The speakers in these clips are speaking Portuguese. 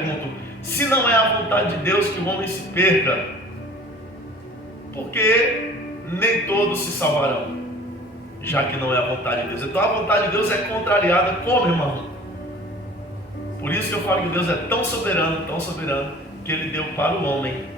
pergunto: se não é a vontade de Deus que o homem se perca, por que nem todos se salvarão? Já que não é a vontade de Deus. Então a vontade de Deus é contrariada como, irmão? Por isso que eu falo que Deus é tão soberano, que Ele deu para o homem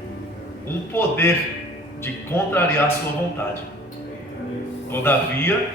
um poder de contrariar a sua vontade. Todavia,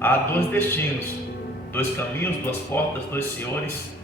há dois destinos, dois caminhos, duas portas, dois senhores.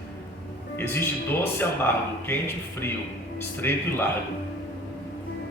Existe doce e amargo, quente e frio, estreito e largo.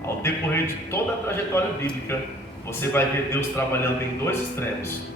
Ao decorrer de toda a trajetória bíblica, você vai ver Deus trabalhando em dois extremos,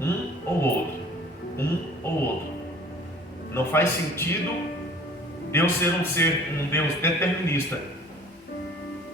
um ou outro. Não faz sentido Deus ser um Deus determinista,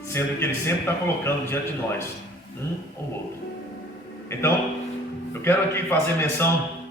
sendo que Ele sempre está colocando diante de nós um ou outro. Então, eu quero aqui fazer menção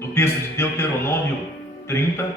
do texto de Deuteronômio 30,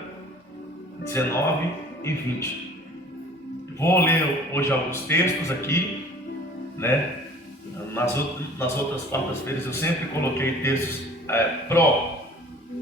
19 e 20. Vou ler hoje alguns textos aqui, né? Nas outras quartas-feiras eu sempre coloquei textos pró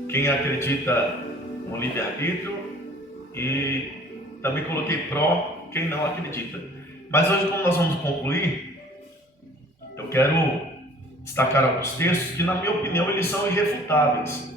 quem acredita no livre-arbítrio e também coloquei pró quem não acredita. Mas hoje, como nós vamos concluir, eu quero destacar alguns textos que, na minha opinião, eles são irrefutáveis,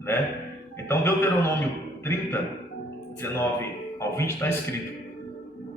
né? Então, Deuteronômio 30, 19 ao 20 está escrito: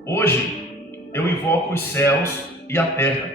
hoje eu invoco os céus e a terra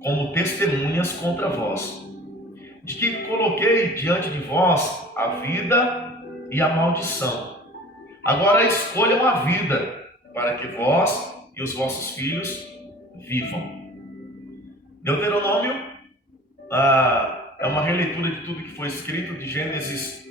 como testemunhas contra vós, de que coloquei diante de vós a vida e a maldição. Agora escolham a vida, para que vós e os vossos filhos vivam. Deuteronômio é uma releitura de tudo que foi escrito, de Gênesis,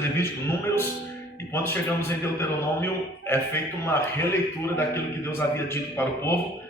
Levítico, Números, e quando chegamos em Deuteronômio é feita uma releitura daquilo que Deus havia dito para o povo.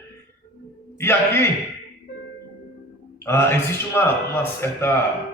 E aqui existe uma certa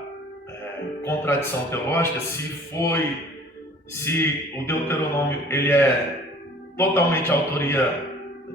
contradição teológica, se o Deuteronômio ele é totalmente a autoria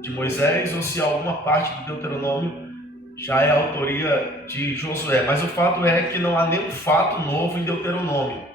de Moisés, ou se alguma parte do Deuteronômio já é a autoria de Josué. Mas o fato é que não há nenhum fato novo em Deuteronômio.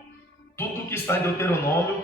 Tudo que está em Deuteronômio,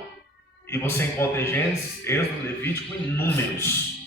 e você encontra em Gênesis, Êxodo, Levítico e Números,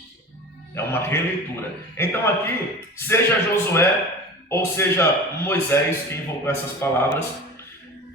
é uma releitura. Então aqui, seja Josué ou seja Moisés que invocou essas palavras,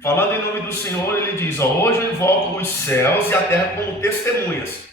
falando em nome do Senhor, ele diz: hoje eu invoco os céus e a terra como testemunhas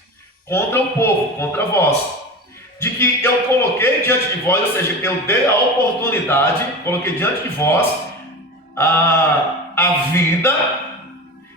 contra o povo, contra vós, de que eu coloquei diante de vós, ou seja, que eu dei a oportunidade, coloquei diante de vós a vida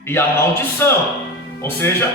e a maldição. Ou seja,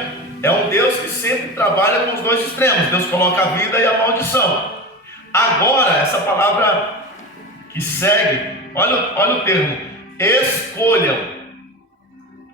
é um Deus que sempre trabalha com os dois extremos. Deus coloca a vida e a maldição. Agora, essa palavra que segue, olha o termo: escolham.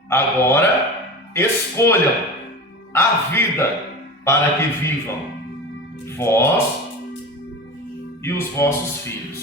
Agora, escolham a vida para que vivam vós e os vossos filhos.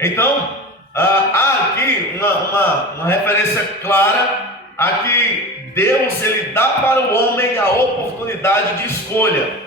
Então, há aqui uma referência clara a que Deus ele dá para o homem a oportunidade de escolha.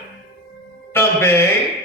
Também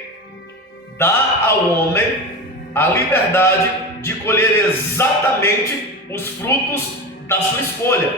dá ao homem a liberdade de colher exatamente os frutos da sua escolha.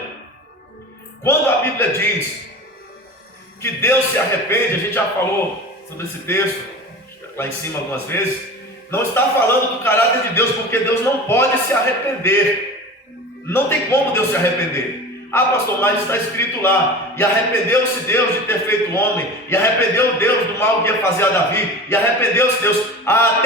Quando a Bíblia diz que Deus se arrepende, a gente já falou sobre esse texto lá em cima algumas vezes, não está falando do caráter de Deus, porque Deus não pode se arrepender. Não tem como Deus se arrepender. Pastor, mas está escrito lá: e arrependeu-se Deus de ter feito o homem, e arrependeu Deus do mal que ia fazer a Davi, e arrependeu-se Deus. A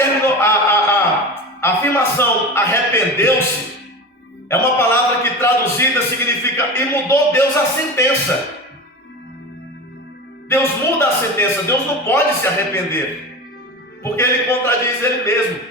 afirmação arrependeu-se é uma palavra que traduzida significa e mudou Deus a sentença. Deus muda a sentença. Deus não pode se arrepender, porque Ele contradiz Ele mesmo.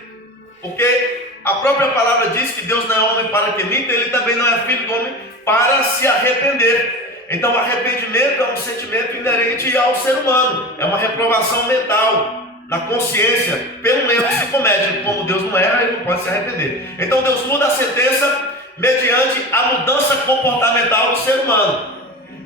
Porque a própria palavra diz que Deus não é homem para que minta, Ele também não é filho do homem para se arrepender. Então arrependimento é um sentimento inerente ao ser humano. É uma reprovação mental, na consciência, pelo erro que se comete. Como Deus não erra, Ele não pode se arrepender. Então Deus muda a sentença mediante a mudança comportamental do ser humano.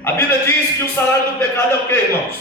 A Bíblia diz que o salário do pecado é o que, irmãos?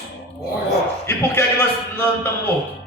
E por que nós não estamos mortos?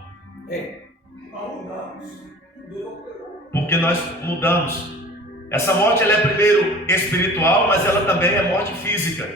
Porque nós mudamos. Essa morte ela é primeiro espiritual, mas ela também é morte física.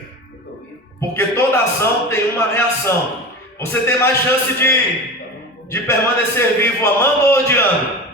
Porque toda ação tem uma reação. Você tem mais chance de permanecer vivo amando ou odiando?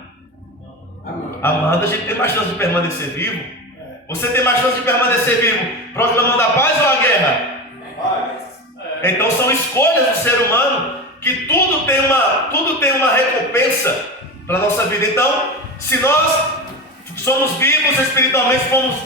Amando, a gente tem mais chance de permanecer vivo. Você tem mais chance de permanecer vivo proclamando a paz ou a guerra? Então são escolhas do ser humano, que tudo tem uma recompensa para a nossa vida. Então, se nós somos vivos espiritualmente, fomos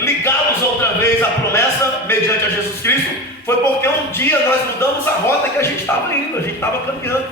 ligados outra vez à promessa mediante a Jesus Cristo, foi porque um dia nós mudamos a rota que a gente estava indo, a gente estava caminhando.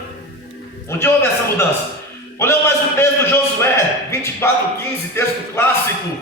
Um dia houve essa mudança. Olhando mais um texto, Josué 24:15, texto clássico.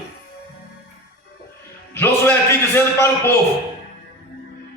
Josué aqui dizendo para o povo: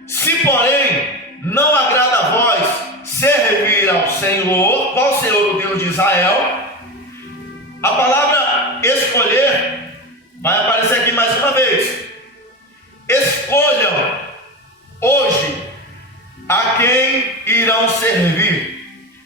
se porém não agrada a vós servir ao Senhor, qual Senhor, o Deus de Israel. A palavra escolher vai aparecer aqui mais uma vez. Escolham hoje a quem irão servir.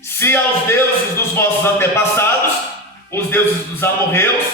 Se aos deuses dos vossos antepassados, os deuses dos amorreus,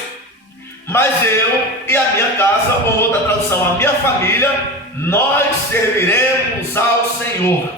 mas eu e a minha casa, ou outra tradução, a minha família, nós serviremos ao Senhor.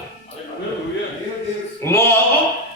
Logo,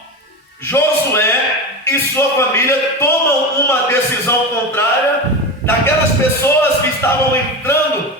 Josué e sua família tomam uma decisão contrária daquelas pessoas que estavam entrando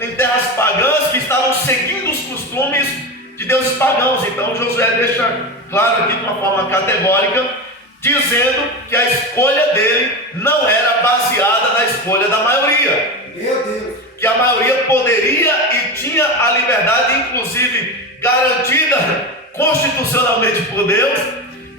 em terras pagãs, que estavam seguindo os costumes de deuses pagãos. Então Josué deixa claro aqui de uma forma categórica, dizendo que a escolha dele não era baseada na escolha da maioria. Meu Deus. Que a maioria poderia e tinha a liberdade, inclusive garantida constitucionalmente por Deus,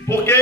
porque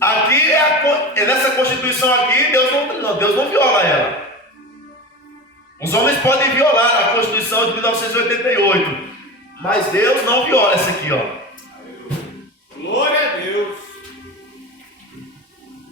aqui nessa Constituição aqui, Deus não viola ela. Os homens podem violar a Constituição de 1988, mas Deus não viola essa aqui, ó. Glória a Deus.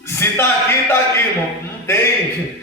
Se está aqui, irmão. Não tem.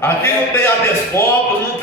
Aqui não tem habeas corpus, não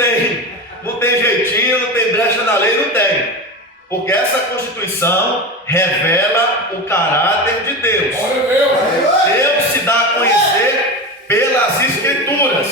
tem jeitinho, não tem brecha na lei, não tem. Porque essa Constituição revela o caráter de Deus. Deus se dá a conhecer pelas Escrituras.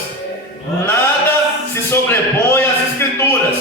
Nada se sobrepõe às Escrituras.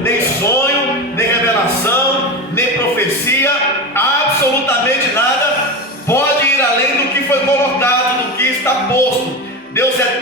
Nem sonho, nem revelação, nem profecia, absolutamente nada pode ir além do que foi colocado, do que está posto. Deus é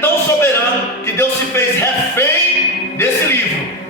tão soberano, que Deus se fez refém desse livro.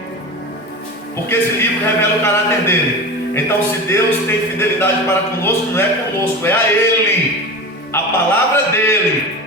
Porque esse livro revela o caráter dele. Então, se Deus tem fidelidade para conosco, não é conosco, é a Ele, a palavra dele.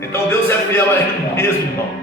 Então Deus é fiel a Ele mesmo, irmão.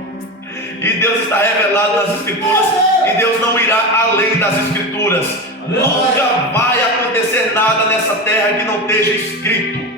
E Deus está revelado nas Escrituras, e Deus não irá além das Escrituras. Nunca vai acontecer nada nessa terra que não esteja escrito.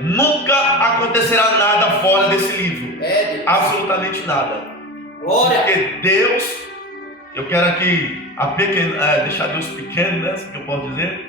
Nunca acontecerá nada fora desse livro. Absolutamente nada. Porque Deus, eu quero aqui deixar Deus pequeno, né, que eu posso dizer.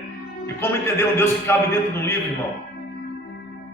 E como entender um Deus que cabe dentro de um livro, irmão?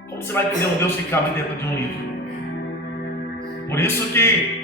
Como você vai entender um Deus que cabe dentro de um livro? Por isso que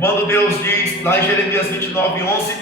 quando Deus diz lá em Jeremias 29:11,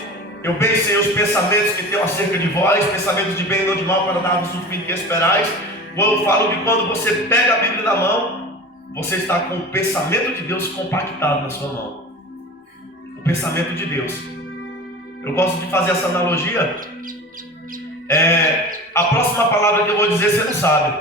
eu bem sei os pensamentos que tenho acerca de vós, pensamentos de bem e não de mal, para dar-vos o fim que esperais. Eu falo que quando você pega a Bíblia na mão, você está com o pensamento de Deus compactado na sua mão. O pensamento de Deus. Eu gosto de fazer essa analogia. A próxima palavra que eu vou dizer, você não sabe.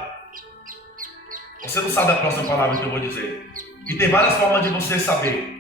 Você não sabe a próxima palavra que eu vou dizer. E tem várias formas de você saber.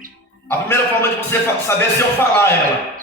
A primeira forma de você saber é se eu falar ela.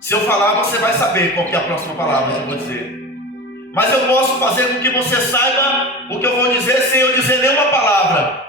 Se eu falar, você vai saber qual que é a próxima palavra que eu vou dizer. Mas eu posso fazer com que você saiba o que eu vou dizer sem eu dizer nenhuma palavra.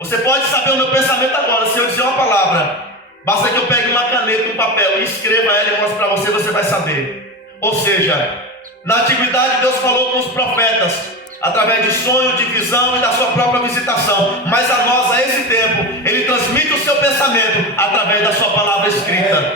Você pode saber o meu pensamento agora, se eu dizer uma palavra. Basta que eu pegue uma caneta, um papel e escreva ela e mostre para você, você vai saber. Ou seja, na antiguidade Deus falou com os profetas através de sonho, de visão e da sua própria visitação. Mas a nós, a esse tempo, Ele transmite o seu pensamento através da sua palavra escrita,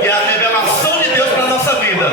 que é a revelação de Deus para a nossa vida.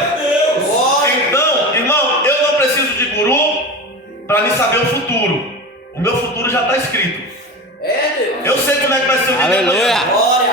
Então, irmão, eu não preciso de guru para me saber o futuro. O meu futuro já está escrito. Eu sei como é que vai ser o dia de amanhã.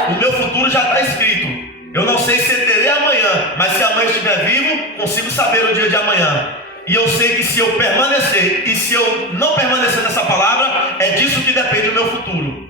O meu futuro já está escrito. Eu não sei se terei amanhã, mas se amanhã estiver vivo, consigo saber o dia de amanhã. E eu sei que se eu permanecer e se eu não permanecer nessa palavra, é disso que depende o meu futuro.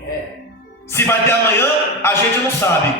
Se vai ter amanhã, a gente não sabe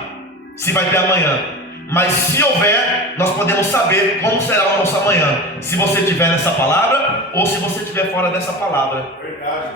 se vai ter amanhã. Mas se houver, nós podemos saber como será o nosso amanhã. Se você estiver nessa palavra ou se você estiver fora dessa palavra.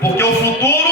Porque o futuro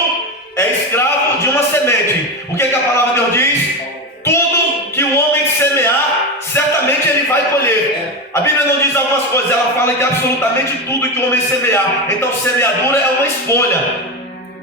é escravo de uma semente. O que a palavra de Deus diz? Tudo que o homem semear, certamente ele vai colher. A Bíblia não diz algumas coisas, ela fala que absolutamente tudo que o homem semear. Então semeadura é uma escolha.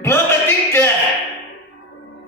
Planta quem quer.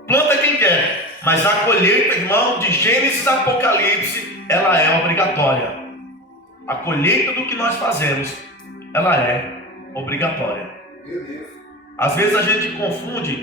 Planta quem quer. Mas a colheita, irmão, de Gênesis a Apocalipse, ela é obrigatória. A colheita do que nós fazemos, ela é obrigatória. Meu Deus. Às vezes a gente confunde,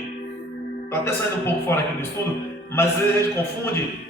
estou até saindo um pouco fora aqui do estudo, mas às vezes a gente confunde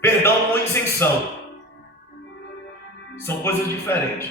perdão com isenção. São coisas diferentes.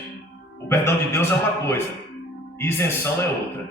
O perdão de Deus é uma coisa, isenção é outra.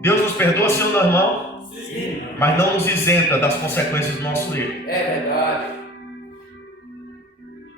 Deus nos perdoa, sim ou não, irmão? Sim. Mas não nos isenta das consequências do nosso erro. É verdade.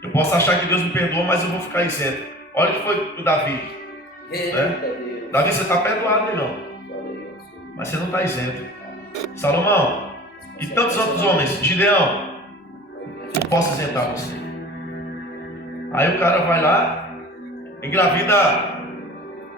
Eu posso achar que Deus me perdoa, mas eu vou ficar isento. Olha o que foi o Davi. Davi, você está perdoado, irmão, mas você não está isento. Salomão e tantos outros homens. Gideão, não posso isentar você. Aí o cara vai lá, engravida,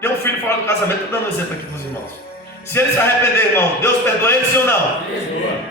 tem um filho fora do casamento. Estou dando um exemplo aqui para os irmãos. Se ele se arrepender, irmão, Deus perdoa ele, sim ou não?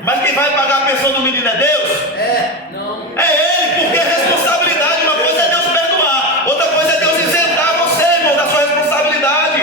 Mas quem vai pagar a pensão do menino é Deus? Não. É ele, porque a responsabilidade, uma coisa é Deus perdoar, outra coisa é Deus isentar você, irmão, da sua responsabilidade.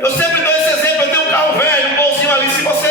Eu sempre dou esse exemplo. Eu tenho um carro velho, um bolsinho ali. Se você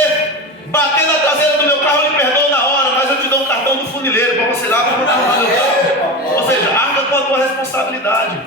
bater na traseira do meu carro, eu lhe perdoo na hora, mas eu te dou um cartão do funileiro para você lá para transformar meu carro. Ou seja, arca com a tua responsabilidade.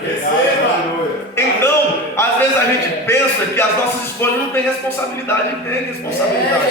Então, às vezes a gente pensa que as nossas escolhas não têm responsabilidade. E tem responsabilidade.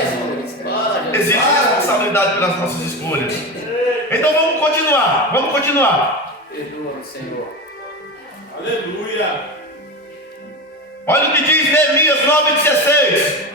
Existe responsabilidade pelas nossas escolhas. Então vamos continuar. Perdoa, Senhor. Aleluia. Olha o que diz Neemias 9,16.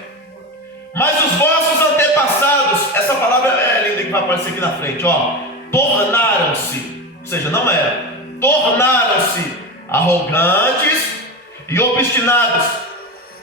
Mas os vossos antepassados, essa palavra é linda que vai aparecer aqui na frente, ó. Tornaram-se, ou seja, não era, tornaram-se arrogantes e obstinados.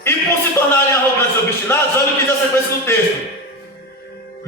E por se tornarem arrogantes e obstinados, olha o que diz a sequência do texto: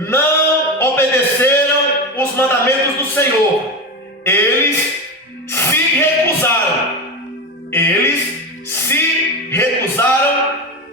não obedeceram os mandamentos do Senhor. Eles se recusaram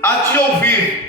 a te ouvir.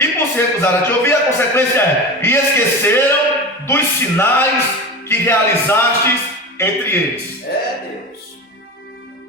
E por se recusar a te ouvir, a consequência é: e esqueceram dos sinais que realizastes entre eles. Deus.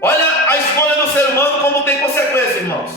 Olha a escolha do ser humano como tem consequência, irmãos.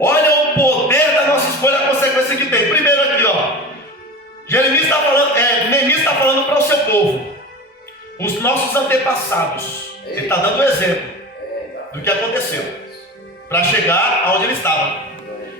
Olha o poder da nossa escolha, a consequência que tem. Primeiro aqui, ó, Neemias está falando para o seu povo, os nossos antepassados. Ele está dando um exemplo do que aconteceu para chegar aonde ele estava.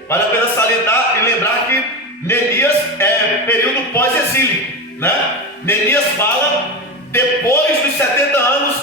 Vale a pena salientar e lembrar que Neemias é período pós-exílio, né? Neemias fala depois dos 70 anos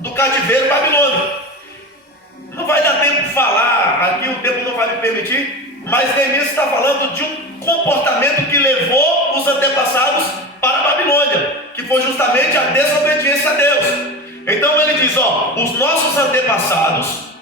do cativeiro babilônico. Não vai dar tempo de falar, aqui o tempo não vai me permitir, mas Neemias está falando de um comportamento que levou os antepassados para a Babilônia, que foi justamente a desobediência a Deus. Então ele diz, ó, os nossos antepassados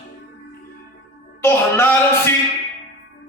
tornaram-se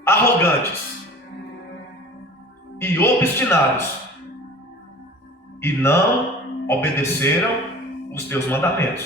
arrogantes e obstinados e não obedeceram os teus mandamentos.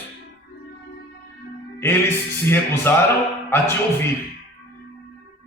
Eles se recusaram a te ouvir.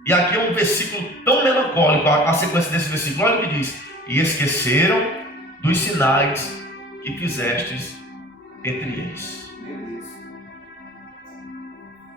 E aqui é um versículo tão melancólico, a sequência desse versículo, olha o que diz: e esqueceram dos sinais que fizestes entre eles.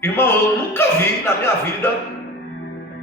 Irmão, eu nunca vi na minha vida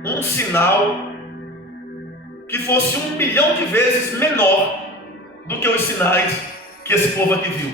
um sinal que fosse 1 milhão de vezes menor do que os sinais que esse povo aqui viu.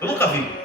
Eu nunca vi.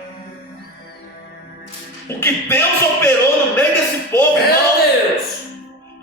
O que Deus operou no meio desse povo, irmão. Deus.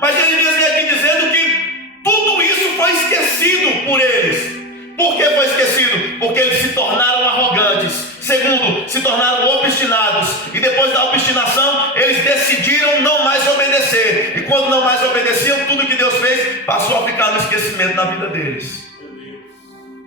Mas ele vem aqui dizendo que tudo isso foi esquecido por eles. Por que foi esquecido? Porque eles se tornaram arrogantes. Segundo, se tornaram obstinados. E depois da obstinação, eles decidiram não mais obedecer. E quando não mais obedeciam, tudo que Deus fez passou a ficar no esquecimento na vida deles.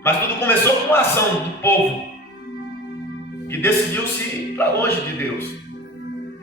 Mas tudo começou com a ação do povo, que decidiu se ir para longe de Deus.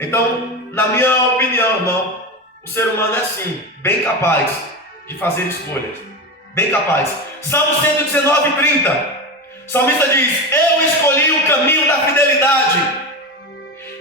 Então, na minha opinião, irmão, o ser humano é assim, bem capaz de fazer escolhas. Bem capaz. Salmo 119:30. O salmista diz: eu escolhi o caminho da fidelidade.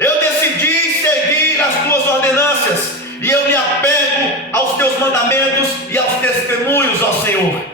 Eu decidi seguir as tuas ordenâncias. E eu me apego aos teus mandamentos e aos testemunhos, ó Senhor.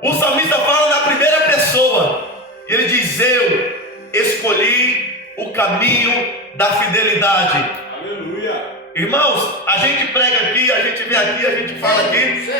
O salmista fala na primeira pessoa. Ele diz: eu escolhi o caminho da fidelidade. Aleluia. Irmãos, a gente prega aqui, a gente vem aqui, a gente fala aqui.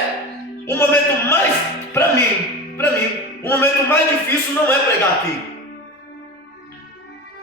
O momento mais, para mim, o momento mais difícil não é pregar aqui.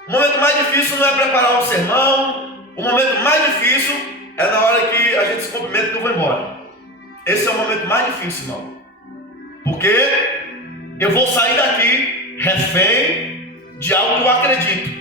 O momento mais difícil não é preparar um sermão. O momento mais difícil é na hora que a gente se cumprimenta e eu vou embora. Esse é o momento mais difícil, irmão. Porque eu vou sair daqui refém de algo que eu acredito.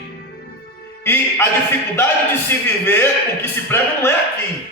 E a dificuldade de se viver, o que se prega não é aqui.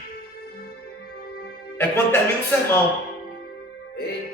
É quando termina o sermão.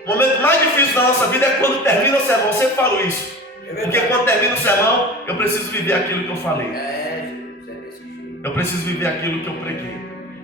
O momento mais difícil da nossa vida é quando termina o sermão. Eu sempre falo isso. Porque quando termina o sermão, eu preciso viver aquilo que eu falei. Eu preciso viver aquilo que eu preguei.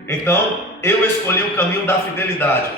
Então, eu escolhi o caminho da fidelidade.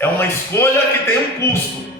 É uma escolha que tem um custo.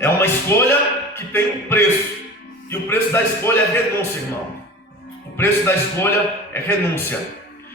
É uma escolha que tem um preço. E o preço da escolha é renúncia, irmão. O preço da escolha é renúncia.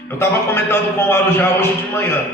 Eu estava comentando com o Arujá hoje de manhã.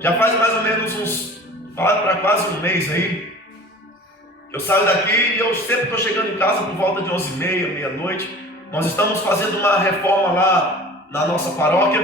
Já faz mais ou menos para quase um mês aí. Eu saio daqui e eu sempre estou chegando em casa por volta de 11h30, meia-noite. Nós estamos fazendo uma reforma lá na nossa paróquia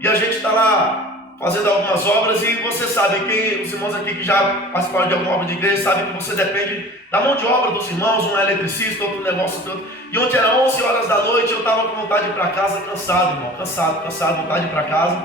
e a gente está lá fazendo algumas obras. E você sabe, os irmãos aqui que já participaram de alguma obra de igreja sabem que você depende da mão de obra dos irmãos, um é eletricista, outro negócio todo. E ontem era 11 horas da noite, eu estava com vontade de ir para casa, cansado, irmão, cansado, vontade de ir para casa.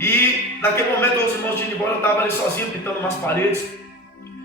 E naquele momento os irmãos tinham ido embora, eu estava ali sozinho pintando umas paredes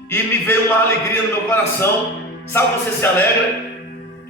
e me veio uma alegria no meu coração. Sabe quando você se alegra?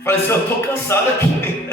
Falei assim: eu estou cansado aqui.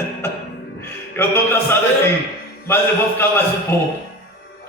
Eu estou cansado aqui, mas eu vou ficar mais um pouco.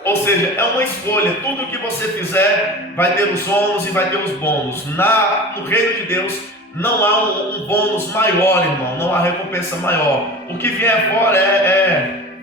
Ou seja, é uma escolha. Tudo que você fizer vai ter os ônus e vai ter os bônus. No reino de Deus não há um bônus maior, irmão. Não há recompensa maior. O que vier fora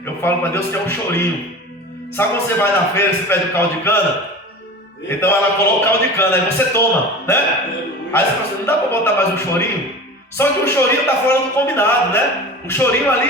eu falo para Deus que é um chorinho. Sabe quando você vai na feira e você pede o caldo de cana? Então ela coloca o caldo de cana, aí você toma, né? Aí você fala assim: não dá para botar mais um chorinho? Só que o chorinho está fora do combinado, né? O chorinho ali,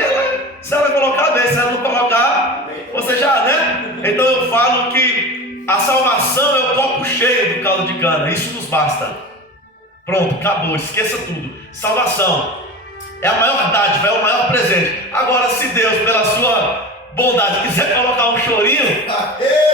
se ela colocar bem, se ela não colocar, você já, né? Então eu falo que a salvação é o copo cheio do caldo de cana. Isso nos basta. Pronto, acabou, esqueça tudo. Salvação é a maior dádiva, é o maior presente. Agora, se Deus, pela sua bondade, quiser colocar um chorinho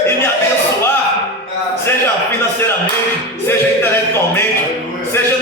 e me abençoar, seja financeiramente, seja intelectualmente, seja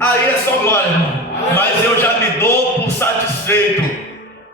aí é só glória, irmão. Mas eu já me dou por satisfeito.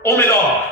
Ou melhor,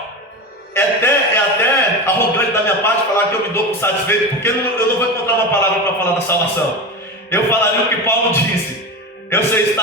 é até arrogante da minha parte falar que eu me dou por satisfeito, porque eu não vou encontrar uma palavra para falar da salvação. Eu falaria o que Paulo disse: eu sei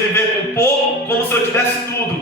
viver com pouco como se eu tivesse tudo,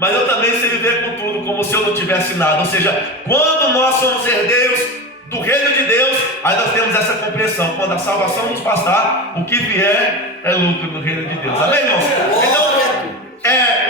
mas eu também sei viver com tudo como se eu não tivesse nada. Ou seja, quando nós somos herdeiros do reino de Deus, aí nós temos essa compreensão: quando a salvação nos bastar, o que vier é lucro no reino de Deus. Amém, irmãos? Então,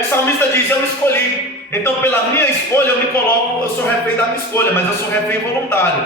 o salmista diz: eu escolhi. Então, pela minha escolha, eu sou refém da minha escolha, mas eu sou refém voluntário.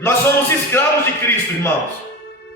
Nós somos escravos de Cristo, irmãos,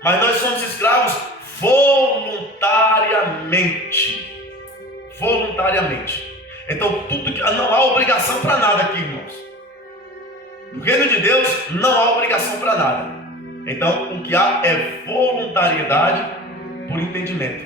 mas nós somos escravos voluntariamente. Voluntariamente. Então, não há obrigação para nada aqui, irmãos. No reino de Deus não há obrigação para nada. Então, o que há é voluntariedade por entendimento,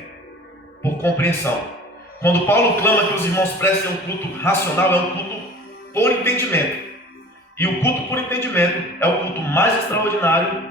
por compreensão. Quando Paulo clama que os irmãos prestem um culto racional, é um culto por entendimento. E o culto por entendimento é o culto mais extraordinário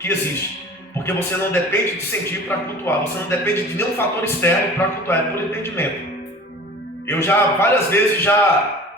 que existe. Porque você não depende de sentir para cultuar, você não depende de nenhum fator externo para cultuar, é por entendimento. Eu várias vezes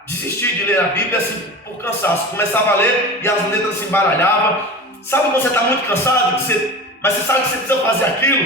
desisti de ler a Bíblia assim, por cansaço. Começava a ler e as letras se embaralhavam. Sabe quando você está muito cansado, mas você sabe que você precisa fazer aquilo,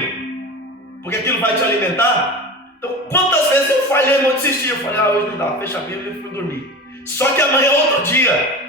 porque aquilo vai te alimentar? Então, quantas vezes eu falhei, eu desisti. Eu falei: hoje não dá, fecha a Bíblia e fui dormir. Só que amanhã é outro dia.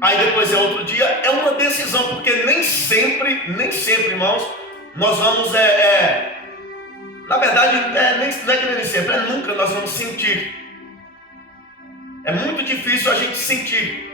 Aí depois é outro dia. É uma decisão, porque nem sempre, irmãos, nós vamos, na verdade, não é que nem sempre, nunca nós vamos sentir É muito difícil a gente sentir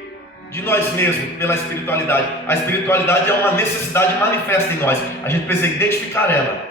de nós mesmos pela espiritualidade. A espiritualidade é uma necessidade manifesta em nós. A gente precisa identificar ela.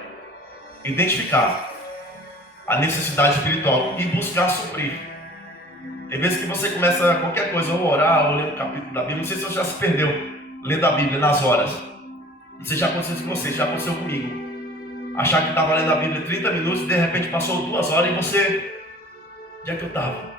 Identificar a necessidade espiritual e buscar suprir. Tem vezes que você começa qualquer coisa, ou orar, ou ler um capítulo da Bíblia. Não sei se você já se perdeu lendo a Bíblia nas horas. Não sei se já aconteceu com você, já aconteceu comigo. Achar que estava lendo a Bíblia 30 minutos e de repente passou 2 horas e você... Onde é que eu estava?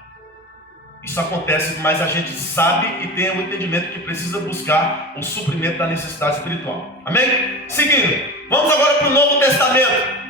Isso acontece, mas a gente sabe e tem um entendimento que precisa buscar o suprimento da necessidade espiritual. Amém? Seguindo, vamos agora para o Novo Testamento.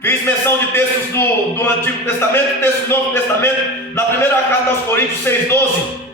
Fiz menção de textos do Antigo Testamento, textos do Novo Testamento. Na primeira carta aos Coríntios 6,12.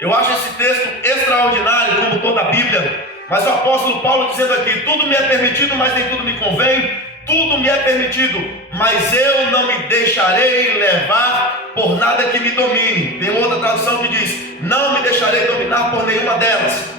Eu acho esse texto extraordinário, como toda a Bíblia. Mas o apóstolo Paulo dizendo aqui: tudo me é permitido, mas nem tudo me convém. Tudo me é permitido, mas eu não me deixarei levar por nada que me domine. Tem outra tradução que diz: não me deixarei dominar por nenhuma delas.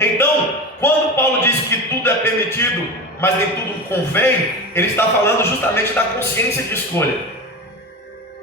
Então, quando Paulo diz que tudo é permitido, mas nem tudo convém, ele está falando justamente da consciência de escolha.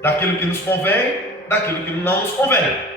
Daquilo que nos convém, daquilo que não nos convém.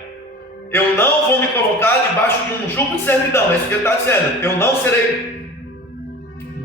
Eu não vou me colocar debaixo de um jugo de servidão. É isso que ele está dizendo. Eu não serei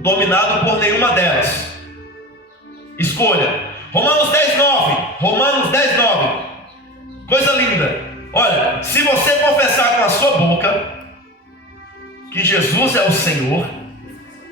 dominado por nenhuma delas. Escolha. Romanos 10:9. Romanos 10:9. Coisa linda. Olha, se você confessar com a sua boca que Jesus é o Senhor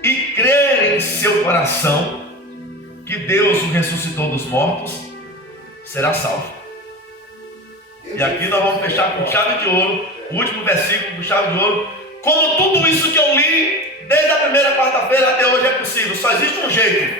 e crer em seu coração que Deus o ressuscitou dos mortos, será salvo. E aqui nós vamos fechar com chave de ouro, o último versículo com chave de ouro. Como tudo isso que eu li desde a primeira quarta-feira até hoje é possível. Só existe um jeito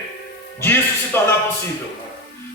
disso se tornar possível.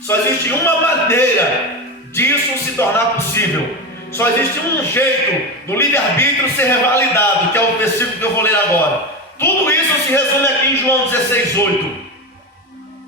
Só existe uma maneira disso se tornar possível. Só existe um jeito do livre-arbítrio ser revalidado, que é o versículo que eu vou ler agora. Tudo isso se resume aqui em João 16:8,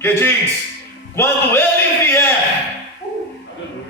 que diz: quando ele vier,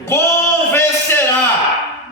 convencerá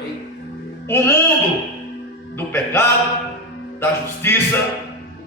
o mundo do pecado, da justiça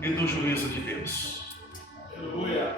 e do juízo de Deus. Aleluia.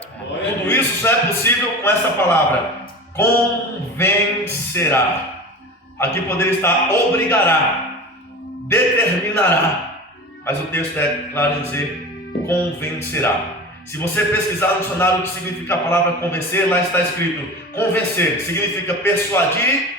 Tudo isso só é possível com essa palavra: convencerá. Aqui poderia estar obrigará, determinará, mas o texto é claro em dizer convencerá. Se você pesquisar no dicionário o que significa a palavra convencer, lá está escrito: convencer significa persuadir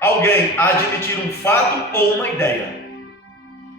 alguém a admitir um fato ou uma ideia.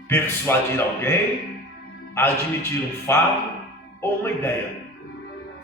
Persuadir alguém a admitir um fato ou uma ideia.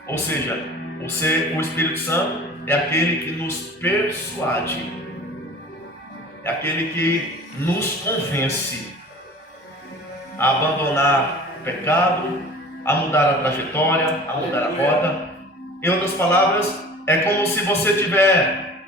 Ou seja, o Espírito Santo é aquele que nos persuade, é aquele que nos convence a abandonar o pecado, a mudar a trajetória, a mudar a rota. Em outras palavras, é como se você tiver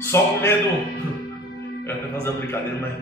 só comendo, eu estou fazendo brincadeira, mas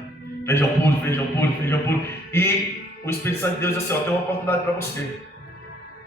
feijão puro, feijão puro, feijão puro, e o Espírito Santo de Deus diz assim: ó, tem uma oportunidade para você.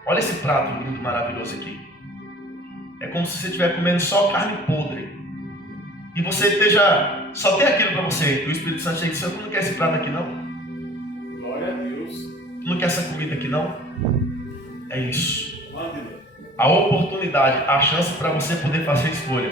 Olha esse prato muito maravilhoso aqui. É como se você estiver comendo só carne podre e você esteja, só tem aquilo para você. E o Espírito Santo chega e diz: tu não quer esse prato aqui não? Glória a Deus. Tu não quer essa comida aqui não? É isso. A oportunidade, a chance para você poder fazer escolha.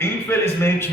Infelizmente,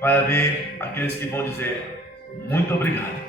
vai haver aqueles que vão dizer: muito obrigado,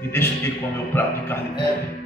me deixa aqui com o meu prato de carne podre.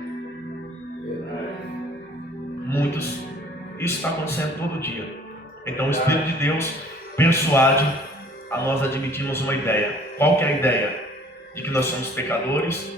Muitos, isso está acontecendo todo dia. Então o Espírito de Deus persuade a nós admitirmos uma ideia. Qual que é a ideia? De que nós somos pecadores.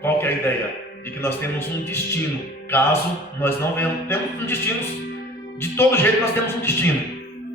Qual que é a ideia? De que nós temos um destino. Caso nós não temos um destino, de todo jeito nós temos um destino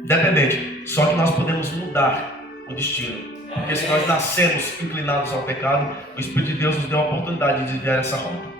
independente. Só que nós podemos mudar o destino. Porque se nós nascemos inclinados ao pecado, o Espírito de Deus nos deu a oportunidade de desviar essa rota.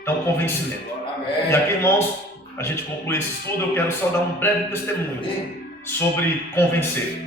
Então, convencimento. E aqui, irmãos, a gente conclui esse estudo. Eu quero só dar um breve testemunho sobre convencer.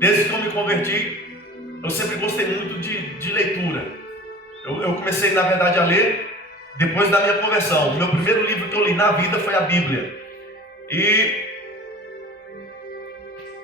Desde que eu me converti, eu sempre gostei muito de leitura. Eu comecei, na verdade, a ler depois da minha conversão. O meu primeiro livro que eu li na vida foi a Bíblia. E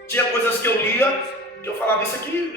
tinha coisas que eu lia que eu falava: isso aqui,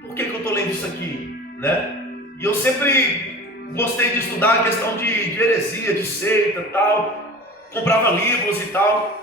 por que eu estou lendo isso aqui? Né? E eu sempre gostei de estudar a questão de heresia, de seita e tal. Comprava livros e tal.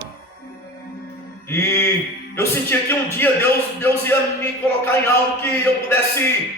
E eu sentia que um dia Deus ia me colocar em algo que eu pudesse,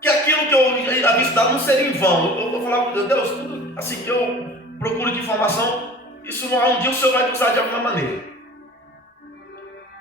que aquilo que eu havia estudado não seria em vão. Eu falava com Deus, tudo assim que eu procuro de informação, isso não há um dia o Senhor vai me usar de alguma maneira.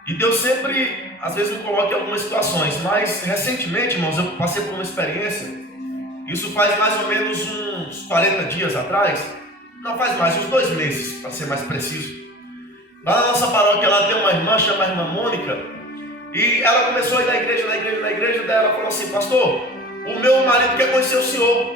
E Deus sempre, às vezes, me coloca em algumas situações, mas recentemente, irmãos, eu passei por uma experiência, isso faz mais ou menos uns 40 dias atrás, não faz mais, uns 2 meses, para ser mais preciso. Lá na nossa paróquia, lá tem uma irmã, chama a irmã Mônica, e ela começou a ir na igreja, daí ela falou assim: pastor, o meu marido quer conhecer o senhor,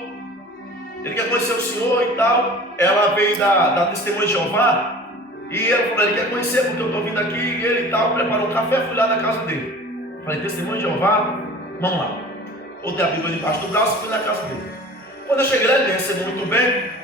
ele quer conhecer o senhor e tal. Ela veio da Testemunha de Jeová, e ela falou: ele quer conhecer porque eu estou vindo aqui, e ele e tal, preparou um café, fui lá na casa dele. Falei: Testemunha de Jeová, vamos lá. Botei a Bíblia debaixo do braço e fui na casa dele. Quando eu cheguei lá, ele me recebeu muito bem.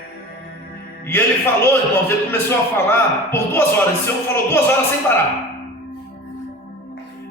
E ele falou, irmãos, ele começou a falar por 2 horas. Esse homem falou 2 horas sem parar.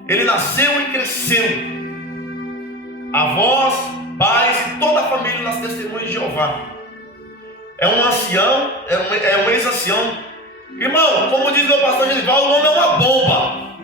Ele nasceu e cresceu. Avós, pais e toda a família nas Testemunhas de Jeová. É um ancião, é um ex-ancião. Irmão, como diz meu pastor Genival, o homem é uma bomba.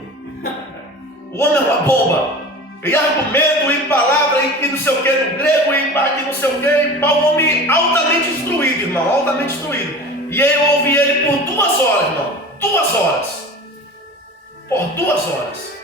O homem é uma bomba. E argumento, e palavra, e que não sei o que no grego, e para que não sei o que, e para um homem altamente instruído, irmão, altamente instruído. E aí eu ouvi ele por 2 horas, irmão, 2 horas. Por 2 horas.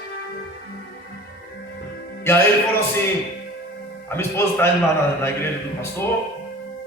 E aí ele falou assim: a minha esposa está indo lá na igreja do pastor,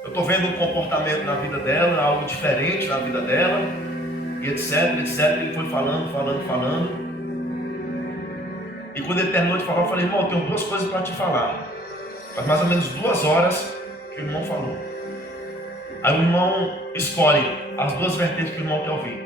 eu estou vendo um comportamento na vida dela, algo diferente na vida dela, e etc, etc. Ele foi falando. E quando ele terminou de falar, eu falei: irmão, eu tenho 2 coisas para te falar. Faz mais ou menos 2 horas que o irmão falou. Aí o irmão escolhe as 2 vertentes que o irmão quer ouvir.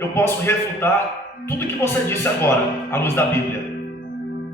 Eu posso refutar tudo que você disse agora, à luz da Bíblia,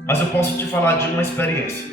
mas eu posso te falar de uma experiência.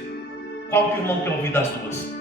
Qual que o irmão quer ouvir das 2?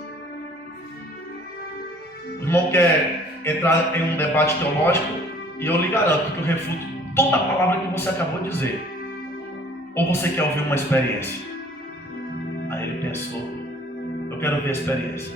O irmão quer entrar em um debate teológico, e eu lhe garanto que eu refuto toda a palavra que você acabou de dizer. Ou você quer ouvir uma experiência? Aí ele pensou: eu quero ouvir a experiência.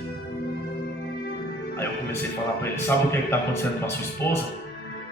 Aí eu comecei a falar para ele: sabe o que está acontecendo com a sua esposa?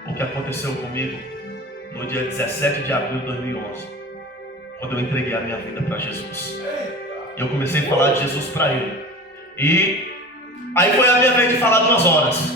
O que aconteceu comigo no dia 17 de abril de 2011, quando eu entreguei a minha vida para Jesus. E eu comecei a falar de Jesus para ele. E aí foi a minha vez de falar 2 horas.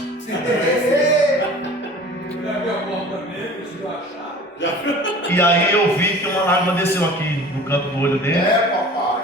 E aí eu vi que uma lágrima desceu aqui no canto do olho dele. Papai.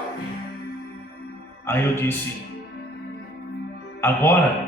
Aí eu disse: agora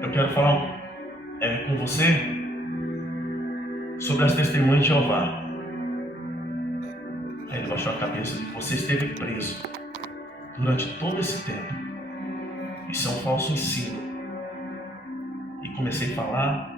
eu quero falar com você sobre as Testemunhas de Jeová. Aí ele baixou a cabeça e disse: você esteve preso durante todo esse tempo. Isso é um falso ensino. E comecei a falar.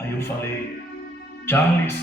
Aí eu falei: Charles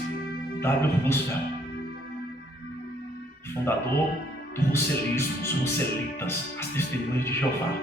W. Roosevelt, fundador do russelismo, os russelitas, as Testemunhas de Jeová.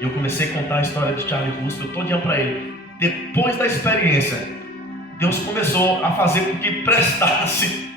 E eu comecei a contar a história de Charles Roosevelt todinha para ele. Depois da experiência, Deus começou a fazer com que prestasse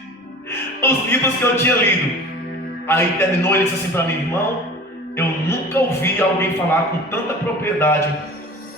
os livros que eu tinha lido. Aí terminou, ele disse assim para mim: irmão, eu nunca ouvi alguém falar com tanta propriedade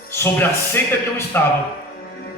sobre a seita que eu estava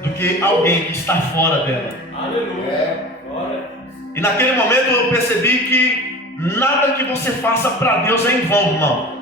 do que alguém que está fora dela. Aleluia. Glória. E naquele momento eu percebi que nada que você faça para Deus é em vão, irmão.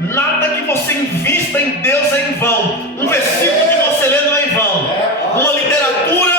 Nada que você invista em Deus é em vão. Um versículo que você lê não é em vão. Uma literatura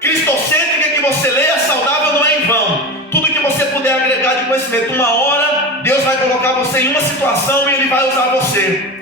cristocêntrica que você lê é saudável, não é em vão. Tudo que você puder agregar de conhecimento, uma hora Deus vai colocar você em uma situação e Ele vai usar você.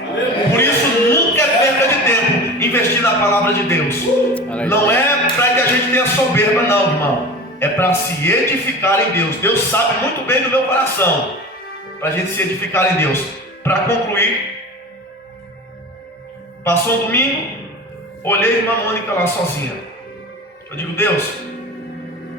Por isso nunca é perda de tempo investir na palavra de Deus. Não é para que a gente tenha soberba, não, irmão. É para se edificar em Deus. Deus sabe muito bem do meu coração, para a gente se edificar em Deus. Para concluir, passou um domingo, olhei a irmã Mônica lá sozinha. Eu digo: Deus,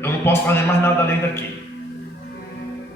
eu não posso fazer mais nada além daqui.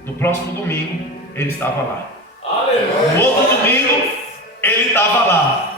No próximo domingo, ele estava lá. Aleluia. No outro domingo, ele estava lá.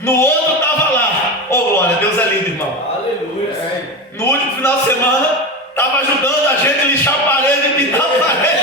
No outro estava lá. Oh glória, Deus é lindo, irmão. Aleluia. No último final de semana, estava ajudando a gente a lixar a parede e pintar a parede.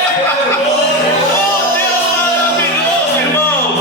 Oh Deus maravilhoso, irmão.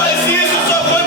Mas isso só foi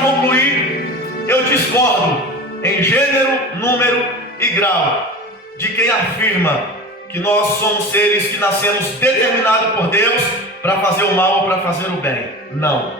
concluir, eu discordo em gênero, número e grau de quem afirma que nós somos seres que nascemos determinados por Deus para fazer o mal ou para fazer o bem. Não.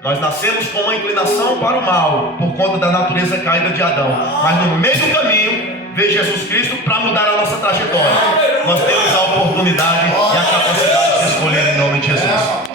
Nós nascemos com uma inclinação para o mal por conta da natureza caída de Adão. Mas no meio do caminho veio Jesus Cristo para mudar a nossa trajetória. Nós temos a oportunidade e a capacidade de escolher em nome de Jesus.